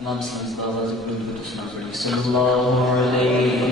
امام صلی اللہ علیہ وسلم کو سنا پڑی صلی اللہ علیہ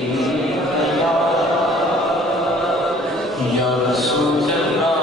یا رسول اللہ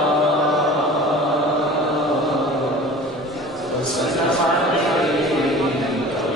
وسلم علیہ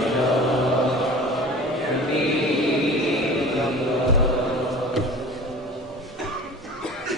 یا حبیب اللہ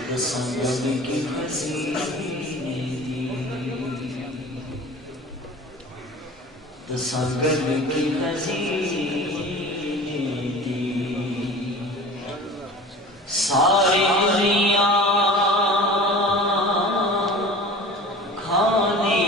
دسنگل کی سنگل کی حسین دی ساری دنیا کھانے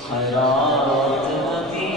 خیرات نبی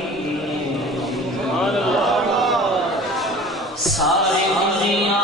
ساری دنیا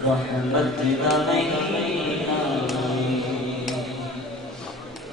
رحمت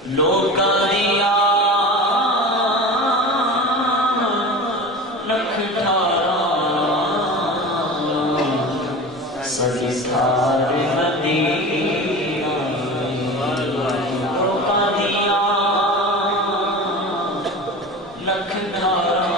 لوکا دیا لکھ ٹھارا سری تھار مدینہ لوکا دیا لکھ ٹھارا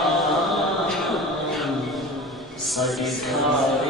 سری تھار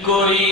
کوئی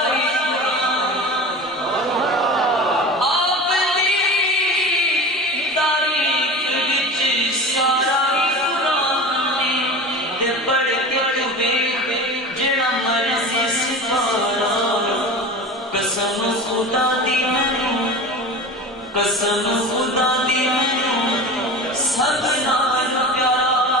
قسم خدا دی مینوں سب نال پیارا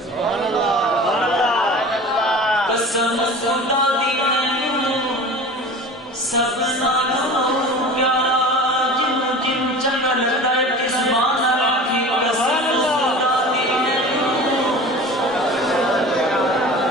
سبحان اللہ قسم خدا دی مینوں سب نال پیارا جن جن چنگا لگدا ہے کس زبان نال آکھی قسم خدا دی مینوں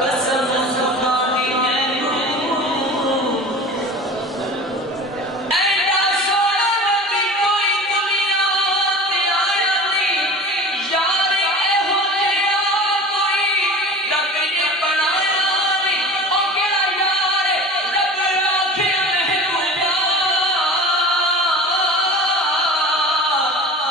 قسم خدا دی مینوں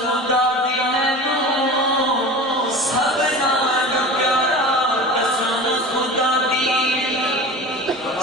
خدا دی مینوں سب نال پیارا قسم خدا دی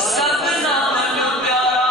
سب نال پیارا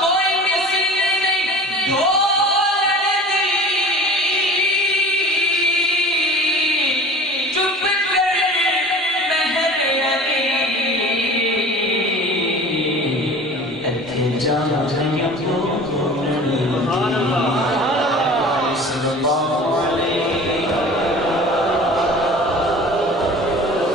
کوئی مثل نہیں دو